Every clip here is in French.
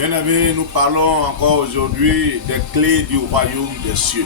Bien-aimés, nous parlons encore aujourd'hui des clés du royaume des cieux.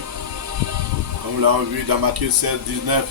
Comme nous l'avons vu dans Matthieu 16, 19,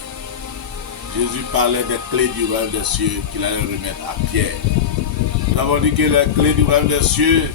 Jésus parlait des clés du royaume des cieux qu'il allait remettre à Pierre. Nous avons dit que les clés du royaume des cieux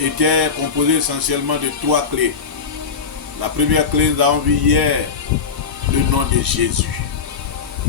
étaient composées essentiellement de 3 clés. La première clé, nous avons vu hier, le nom de Jésus.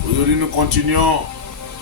Aujourd'hui, nous continuons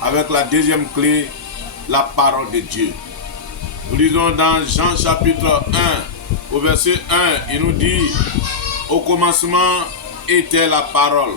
avec la deuxième clé, la parole de Dieu. Nous lisons dans Jean chapitre 1, au verset 1, il nous dit, au commencement était la parole,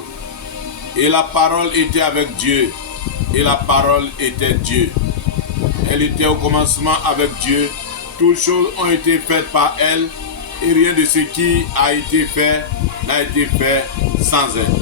et la parole était avec Dieu, et la parole était Dieu. Elle était au commencement avec Dieu, toutes choses ont été faites par elle, et rien de ce qui a été fait n'a été fait sans elle.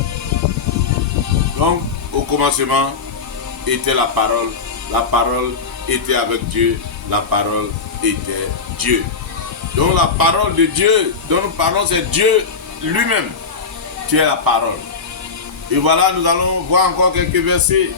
Donc, au commencement était la parole était avec Dieu, la parole était Dieu. Donc la parole de Dieu dont nous parlons, c'est Dieu lui-même qui est la parole. Et voilà, nous allons voir encore quelques versets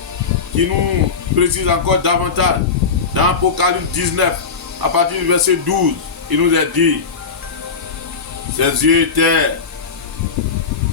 qui nous précisent encore davantage. Dans Apocalypse 19, à partir du verset 12, il nous est dit, ses yeux étaient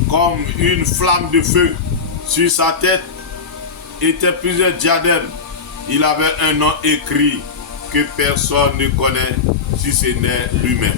comme une flamme de feu. Sur sa tête étaient plusieurs diadèmes. Il avait un nom écrit que personne ne connaît si ce n'est lui-même.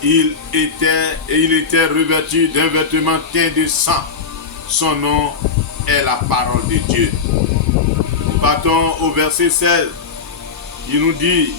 Il était revêtu d'un vêtement teint de sang. Son nom est la parole de Dieu. Nous partons au verset 16. Il nous dit,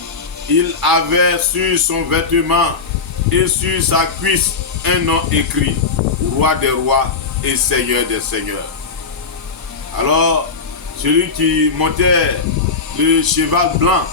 il avait sur son vêtement et sur sa cuisse un nom écrit, roi des rois et seigneur des seigneurs. Alors, celui qui montait le cheval blanc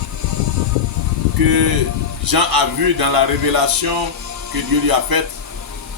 que Jean a vu dans la révélation que Dieu lui a faite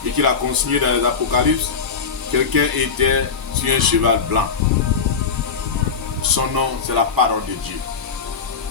et qu'il a consigné dans les Apocalypses, quelqu'un était sur un cheval blanc. Son nom, c'est la parole de Dieu.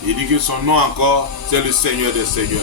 Il dit que son nom encore, c'est le Seigneur des Seigneurs.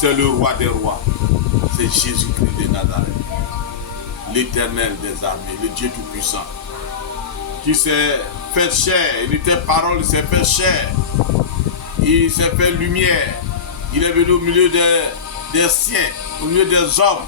C'est le roi des rois. C'est Jésus-Christ de Nazareth. L'Éternel des armées, le Dieu Tout-Puissant, qui s'est fait chair. Il était parole, il s'est fait chair. Il s'est fait lumière. Il est venu au milieu des siens, au milieu des hommes,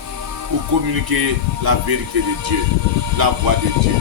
pour communiquer la vérité de Dieu, la voix de Dieu.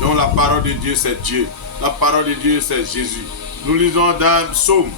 Donc la parole de Dieu, c'est Dieu. La parole de Dieu, c'est Jésus. Nous lisons dans Psaume,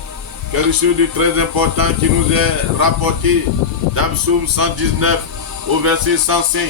quelque chose de très important qui nous est rapporté dans Psaume 119, au verset 105.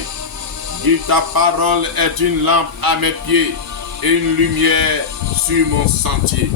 Dit, ta parole est une lampe à mes pieds et une lumière sur mon sentier.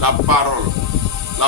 La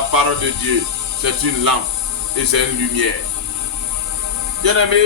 parole de Dieu, c'est une lampe et c'est une lumière. Bien-aimé,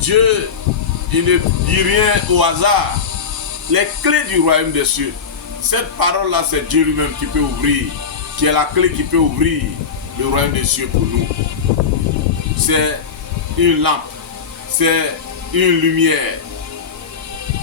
Dieu, il ne dit rien au hasard. Les clés du royaume des cieux, cette parole-là, c'est Dieu lui-même qui peut ouvrir, qui est la clé qui peut ouvrir le royaume des cieux pour nous. C'est une lampe, c'est une lumière.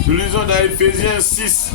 Nous lisons dans Ephésiens 6,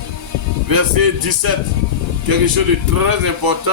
verset 17, quelque chose de très important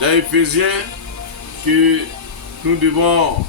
dans Ephésiens que nous devons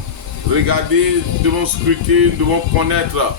regarder, nous devons scruter, nous devons connaître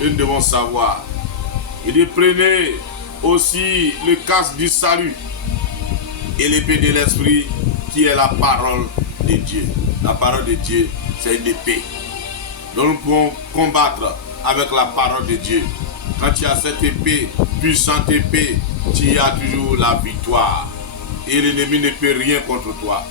et nous devons savoir. Il dit, prenez aussi le casque du salut et l'épée de l'esprit qui est la parole de Dieu. La parole de Dieu, c'est une épée. Donc nous pouvons combattre avec la parole de Dieu. Quand tu as cette épée, puissante épée, tu as toujours la victoire. Et l'ennemi ne peut rien contre toi.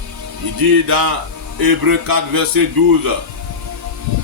Il dit dans Hébreux 4, verset 12,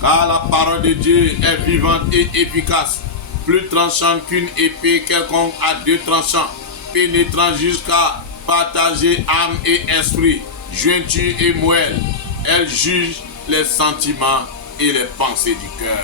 car la parole de Dieu est vivante et efficace, plus tranchante qu'une épée quelconque à 2 tranchants, pénétrant jusqu'à partager âme et esprit, jointure et moelle. Elle juge les sentiments et les pensées du cœur.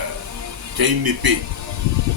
C'est une épée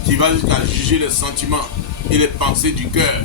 qui va jusqu'à juger les sentiments et les pensées du cœur.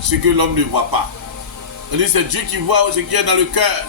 Ce que l'homme ne voit pas. On dit c'est Dieu qui voit ce qui est dans le cœur.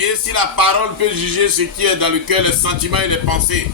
Et si la parole peut juger ce qui est dans le cœur, les sentiments et les pensées,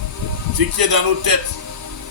ce qui est dans nos têtes,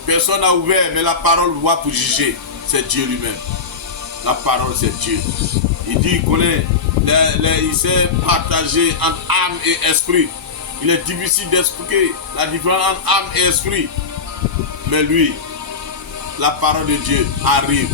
personne n'a ouvert, mais la parole voit pour juger. C'est Dieu lui-même. La parole, c'est Dieu. Il dit qu'il connaît, il sait partager entre âme et esprit. Il est difficile d'expliquer la différence entre âme et esprit. Mais lui, la parole de Dieu arrive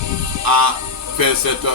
à faire cette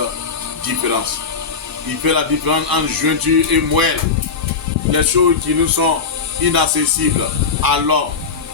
différence. Il fait la différence entre jointure et moelle. Les choses qui nous sont inaccessibles à l'homme,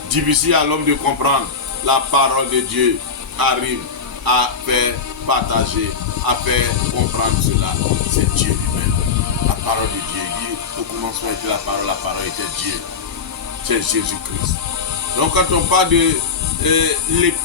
difficiles à l'homme de comprendre, la parole de Dieu arrive à faire partager, à faire comprendre cela. C'est Dieu lui-même. La parole de Dieu. Il dit, au commencement était la parole était Dieu. C'est Jésus-Christ. Donc quand on parle de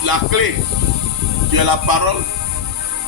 la clé, qui est la parole,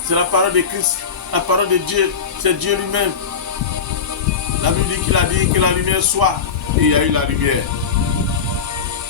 c'est la parole de Christ. La parole de Dieu, c'est Dieu lui-même. La Bible dit qu'il a dit que la lumière soit, et il y a eu la lumière.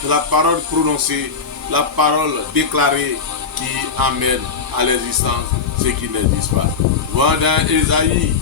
C'est la parole prononcée, la parole déclarée qui amène à l'existence ce qui n'existe pas. Voilà dans Ésaïe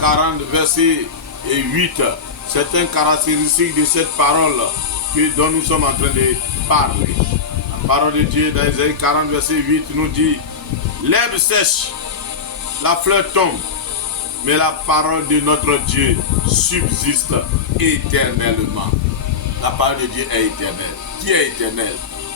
40, verset 8, certaines caractéristiques de cette parole dont nous sommes en train de parler. La parole de Dieu dans Ésaïe 40, verset 8 nous dit, l'herbe sèche, la fleur tombe, mais la parole de notre Dieu subsiste éternellement. La parole de Dieu est éternelle. Qui est éternel?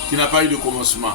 Qui n'a pas eu de commencement,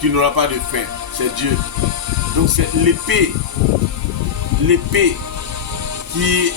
qui n'aura pas de fin. C'est Dieu. Donc c'est l'épée qui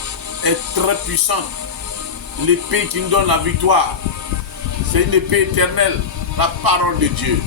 est très puissante. L'épée qui nous donne la victoire. C'est une épée éternelle, la parole de Dieu.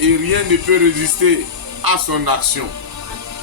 Et rien ne peut résister à son action.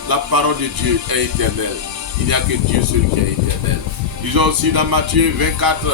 La parole de Dieu est éternelle. Il n'y a que Dieu seul qui est éternel. Disons aussi dans Matthieu 24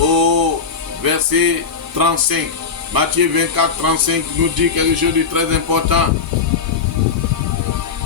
au verset 35. Matthieu 24, 35 nous dit quelque chose de très important.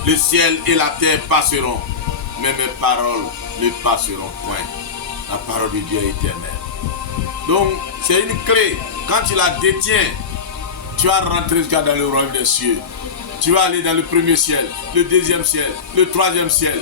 Le ciel et la terre passeront, mais mes paroles ne passeront point. La parole de Dieu est éternelle. Donc, c'est une clé. Quand tu la détiens, tu vas rentrer dans le royaume des cieux. Tu vas aller dans le premier ciel, le deuxième ciel, le troisième ciel.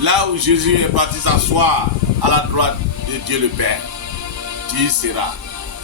Là où Jésus est parti s'asseoir à la droite de Dieu le Père. Tu y seras.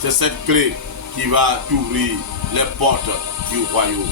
C'est cette clé qui va t'ouvrir les portes du royaume.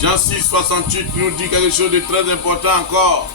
Jean 6, 68 nous dit quelque chose de très important encore.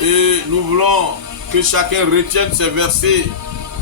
Et nous voulons que chacun retienne ces versets.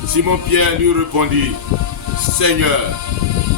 Simon-Pierre lui répondit, Seigneur,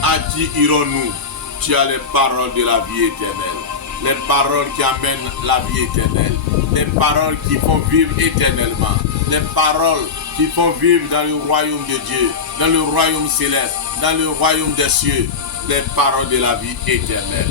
à qui irons-nous? Tu as les paroles de la vie éternelle. Les paroles qui amènent la vie éternelle. Les paroles qui font vivre éternellement. Les paroles qui font vivre dans le royaume de Dieu, dans le royaume céleste, dans le royaume des cieux. Les paroles de la vie éternelle.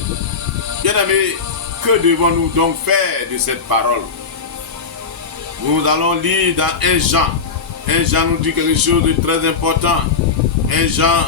Bien-aimés, que devons-nous donc faire de cette parole? Nous allons lire dans 1 Jean. 1 Jean nous dit quelque chose de très important. 1 Jean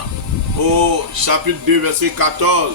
au chapitre 2, verset 14.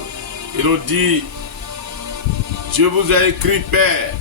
Il nous dit, je vous ai écrit, Père,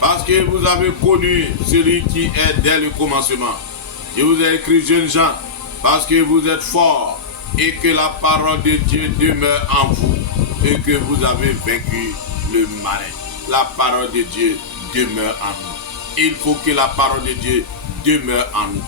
parce que vous avez connu celui qui est dès le commencement. Je vous ai écrit, jeunes gens, parce que vous êtes forts et que la parole de Dieu demeure en vous et que vous avez vaincu le malin. La parole de Dieu demeure en nous. Il faut que la parole de Dieu demeure en nous.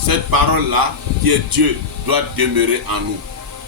Cette parole-là, qui est Dieu, doit demeurer en nous.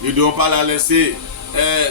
Nous ne devons pas la laisser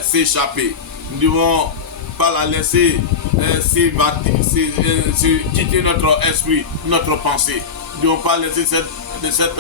s'échapper. Nous ne devons pas la laisser quitter notre esprit, notre pensée. Nous ne devons pas laisser cette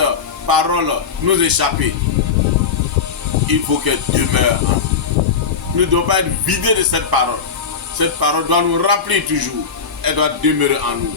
parole nous échapper. Il faut qu'elle demeure en nous. Nous ne devons pas être vidés de cette parole. Cette parole doit nous remplir toujours. Elle doit demeurer en nous.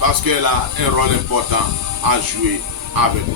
Parce qu'elle a un rôle important à jouer avec nous.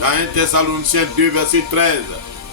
Dans 1 Thessaloniciens 2, verset 13,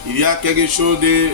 il y a quelque chose de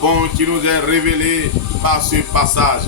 bon qui nous est révélé par ce passage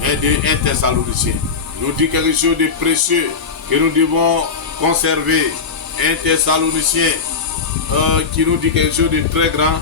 de 1 Thessaloniciens. Il nous dit quelque chose de précieux que nous devons conserver. 1 Thessaloniciens qui nous dit quelque chose de très grand.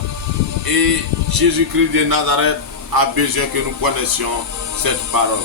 Et Jésus-Christ de Nazareth a besoin que nous connaissions cette parole.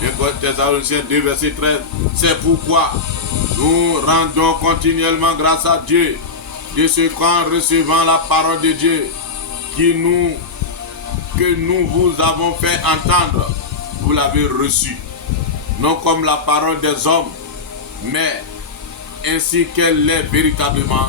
1 Thessaloniciens 2, verset 13. C'est pourquoi nous rendons continuellement grâce à Dieu de ce qu'en recevant la parole de Dieu que nous vous avons fait entendre, vous l'avez reçue, non comme la parole des hommes, mais ainsi qu'elle est véritablement,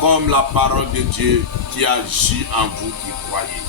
comme la parole de Dieu qui agit en vous qui croyez.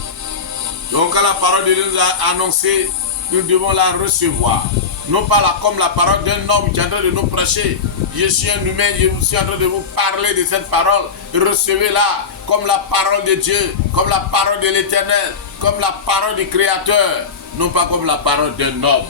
Donc quand la parole de Dieu nous a annoncé, nous devons la recevoir. Non pas comme la parole d'un homme qui est en train de nous prêcher. Je suis un humain, je suis en train de vous parler de cette parole. Recevez-la comme la parole de Dieu, comme la parole de l'Éternel, comme la parole du Créateur. Non pas comme la parole d'un homme.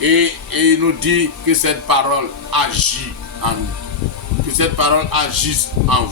Et il nous dit que cette parole agit en nous. Que cette parole agisse en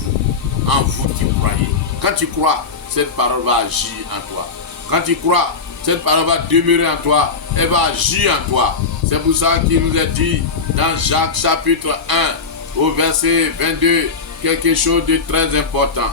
vous qui croyez. Quand tu crois, cette parole va agir en toi. Quand tu crois, cette parole va demeurer en toi. Elle va agir en toi. C'est pour ça qu'il nous est dit dans Jacques chapitre 1 au verset 22 quelque chose de très important.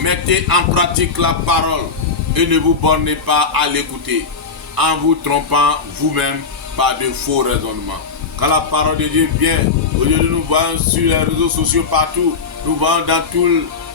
Mettez en pratique la parole et ne vous bornez pas à l'écouter en vous trompant vous-même par de faux raisonnements. Quand la parole de Dieu vient, au lieu de nous voir sur les réseaux sociaux partout, nous voyons dans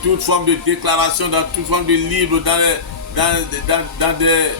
toute forme de déclaration, dans toute forme de livre, dans des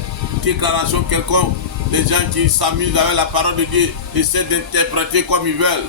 déclarations quelconques, les gens qui s'amusent avec la parole de Dieu essaient d'interpréter comme ils veulent.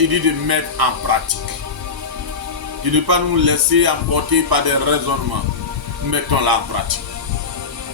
Il dit de mettre en pratique. De ne pas nous laisser emporter par des raisonnements. Mettons-la en pratique.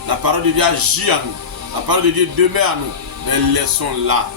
La parole de Dieu agit en nous. La parole de Dieu demeure en nous. Mais laissons-la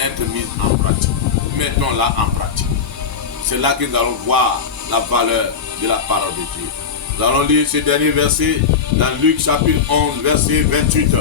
être mise en pratique. Mettons-la en pratique. C'est là que nous allons voir la valeur de la parole de Dieu. Nous allons lire ce dernier verset dans Luc chapitre 11, verset 28.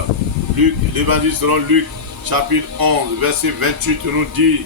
L'évangile selon Luc chapitre 11, verset 28 nous dit: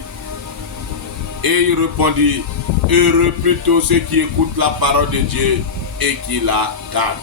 et il répondit, heureux plutôt ceux qui écoutent la parole de Dieu et qui la gardent.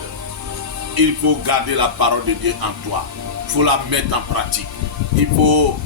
Il faut garder la parole de Dieu en toi. Il faut la mettre en pratique. Il faut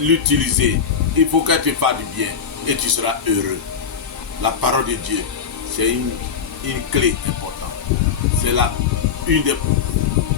l'utiliser. Il faut qu'elle te fasse du bien et tu seras heureux. La parole de Dieu, c'est une clé importante. C'est une des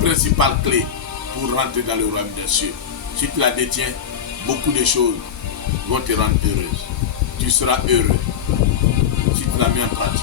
principales clés pour rentrer dans le royaume des cieux. Si tu la détiens, beaucoup de choses vont te rendre heureuse. Tu seras heureux si tu la mets en pratique.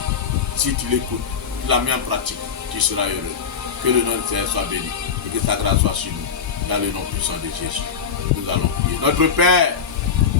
Si tu l'écoutes, tu la mets en pratique, tu seras heureux. Que le nom de Seigneur soit béni et que sa grâce soit sur nous. Dans le nom puissant de Jésus, nous allons prier. Notre Père,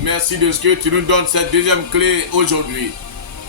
merci de ce que tu nous donnes cette deuxième clé aujourd'hui.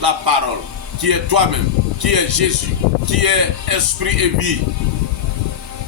La parole, qui est toi-même, qui est Jésus, qui est esprit et vie.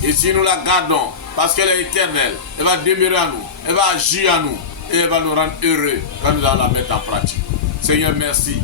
Et si nous la gardons, parce qu'elle est éternelle, elle va demeurer en nous, elle va agir en nous, et elle va nous rendre heureux quand nous allons la mettre en pratique. Seigneur, merci,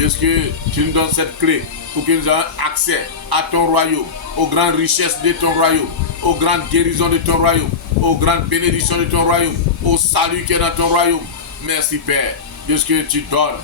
parce que tu nous donnes cette clé pour que nous ayons accès à ton royaume, aux grandes richesses de ton royaume, aux grandes guérisons de ton royaume, aux grandes bénédictions de ton royaume, au salut qui est dans ton royaume. Merci Père, de ce que tu donnes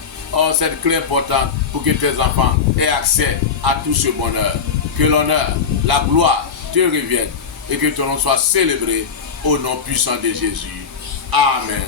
cette clé importante pour que tes enfants aient accès à tout ce bonheur. Que l'honneur, la gloire te reviennent et que ton nom soit célébré au nom puissant de Jésus. Amen.